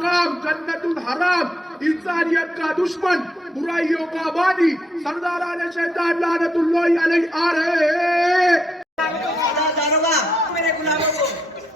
नाकाम, जन्नतुल हराम, इंसानियत का दुश्मन, बुराइयों का बानी, सरदारान शैतान लानतुल्लाहि अलैहि आ रहे हैं। दारोगा, मेरे गुलामों को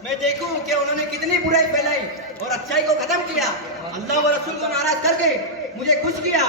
मैं देखूं कि उन्होंने कितनी बुराई फैलाई और अच्छाई को खत्म किया। अल्लाह व रसूल को नाराज करके मुझे खुश किया।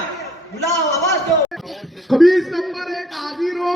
बुलाओ, आवाज दो। खबीस नंबर 1 हाजिर हो।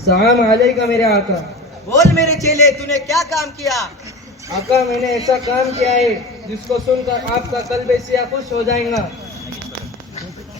सलाम अलैकुम मेरे आका। बोल मेरे चेले, तूने क्या काम किया? आका, मैंने ऐसा काम किया है जिसको सुनकर आपका कल्ब सिया खुश हो जाएगा।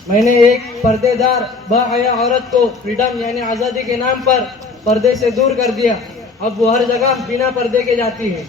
मैंने एक पर्देदार बाहया औरत को फ्रीडम यानी आजादी के नाम पर पर्दे से दूर कर दिया। अब वो हर जगह बिना पर्दे के जाती है।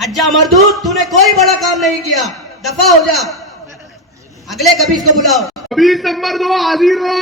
हज्जा मरदूद, तूने कोई बड़ा काम नहीं किया, दफा हो जा। अगले कबीस को बुलाओ। खबीस नंबर 2 हाजिर हो।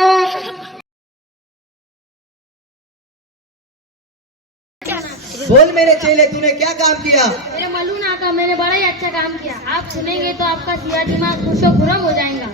बोल मेरे चेले, तूने क्या काम किया? मेरे मलून आका, मैंने बड़ा ही अच्छा काम किया। आप सुनेंगे तो आपका सिया दिमाग खुशो खुरम हो जाएगा।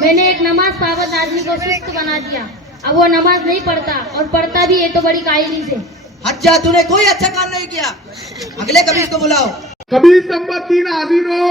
मैंने एक नमाज पाबंद आदमी को सुस्त बना दिया। अब वो नमाज नहीं पढ़ता और पढ़ता भी है तो बड़ी कायली से। हज्जा, तूने कोई अच्छा काम नहीं किया। अगले कबीस को बुलाओ। खबीस नंबर 3 हाजिर हो।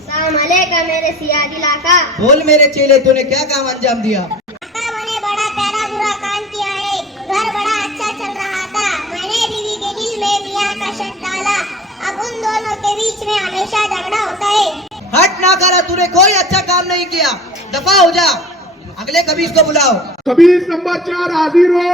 सलाम अलैकुम मेरे सिया दिल आका। बोल मेरे चेले, तूने क्या काम अंजाम दिया? मैंने बड़ा प्यारा बुरा काम किया है। घर बड़ा अच्छा चल रहा था। मैंने बीवी के दिल में मियां का शक डाला। अब उन दोनों के बीच में हमेशा झगड़ा होता है। हट ना करा, तूने कोई अच्छा काम नहीं किया, दफा हो जा। अगले कबीस को बुलाओ। खबीस नंबर 4 हाजिर हो।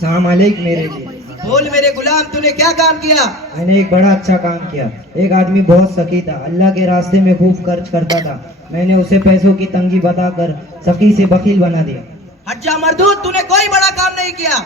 सलाम अलैकुम मेरे जी। बोल मेरे गुलाम, तूने क्या काम किया? मैंने एक बड़ा अच्छा काम किया। एक आदमी बहुत सखी था, अल्लाह के रास्ते में खूब खर्च करता था। मैंने उसे पैसों की तंगी बताकर सखी से बखील बना दिया। हज्जा मरदूद, तूने कोई बड़ा काम नहीं किया।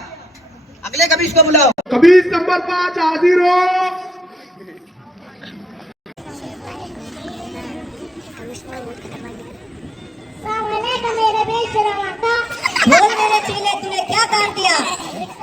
अगले कबीस को बुलाओ। खबीस नंबर 5 हाजिर हो। मेरे बेशरम आका। बोल मेरे चेले, तूने क्या काम किया?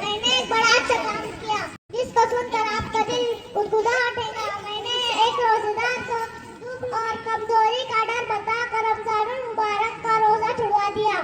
मैंने एक बड़ा अच्छा काम किया जिसको सुनकर आपका दिल गुदगुदा उठेगा। मैंने एक रोजेदार को दुख और कमजोरी का डर बताकर रमजानुल मुबारक का रोजा छुड़वा दिया।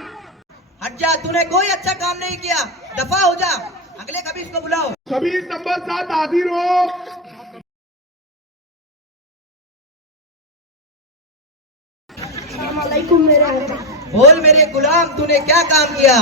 हज्जा, तूने कोई अच्छा काम नहीं किया, दफा हो जा। अगले कबीस को बुलाओ। खबीस नंबर 7 हाजिर हो। मेरे आका। बोल मेरे गुलाम, तूने क्या काम किया?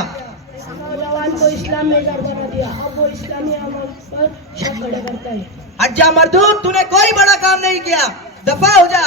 जवान को इस्लाम में बना दिया। अब वो इस्लामी अमल पर शक खड़े करता है। हज्जा मरदूद, तूने कोई बड़ा काम नहीं किया, दफा हो जा।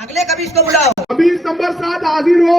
अगले कबीस को बुलाओ। खबीस नंबर 7 हाजिर हो।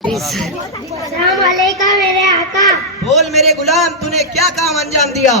अस्सलाम वालेकुम मेरे आका। बोल मेरे गुलाम, तूने क्या काम अंजाम दिया?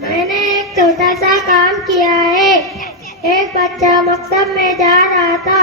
मैंने एक छोटा सा काम किया है। एक बच्चा मकतब में जा रहा था।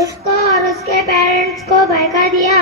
उसको और उसके पेरेंट्स को बहका दिया।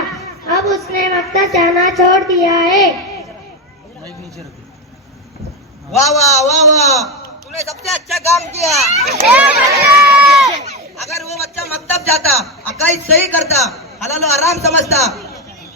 अब उसने मकतब जाना छोड़ दिया है। वाह वाह वाह वाह, तूने सबसे अच्छा काम किया। अगर वो बच्चा मकतब जाता, अकाईद सही करता, हलाल और हराम समझता,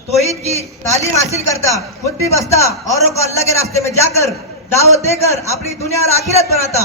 तौहीद की तालीम हासिल करता, खुद भी बसता, औरों को अल्लाह के रास्ते में जाकर दावत देकर अपनी दुनिया और आखिरत बनाता।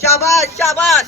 शाबाश शाबाश,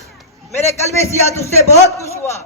मेरे कल्बे सिया तुझसे बहुत खुश हुआ।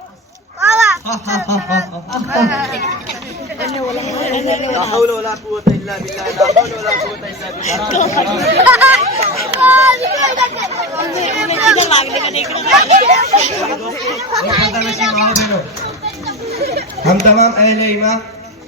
हम तमाम अहले ईमान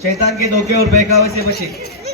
शैतान के धोखे और बहकावे से बचे।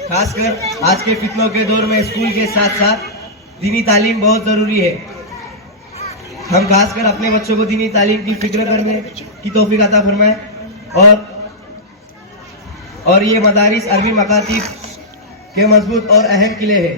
खासकर आज के फितनों के दौर में स्कूल के साथ साथ दीनी तालीम बहुत जरूरी है। हम खासकर अपने बच्चों को दीनी तालीम की फिक्र करने की तौफीक अता फरमाए। और ये मदारिस अरबी मकातीब के मजबूत और अहम किले हैं।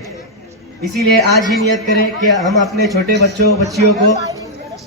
इसीलिए आज ही नियत करें कि हम अपने छोटे बच्चों बच्चियों को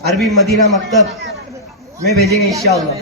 अरबी मदीना मकतब में भेजेंगे इंशाअल्लाह।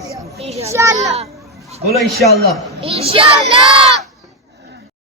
बोलो इंशाअल्लाह।